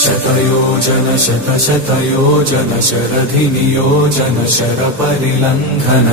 शतयोजन शतशतयोजन शरधिनियोजन शरपरिलङ्घन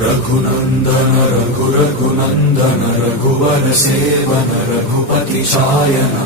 रघुनन्दन रघुरघुनन्दन रघुवर सेवन रघुपति चायन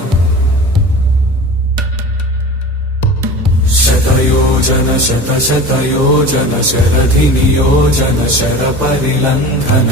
शतयोजन शतशतयोजन शरधिनियोजन शरपरिलङ्घन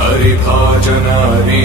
हरिभाजन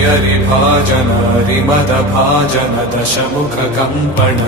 हरिभाजन हरिमदभाजन दशमुखकम्पण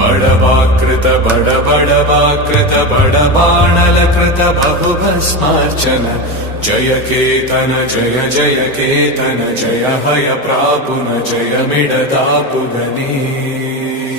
बड़वाकृत बड़वाकृत बड़बाणलकृत बहुभस्मार्चन जय केतन जय केतन जय हय प्रापुन जय मिडदापुगनी।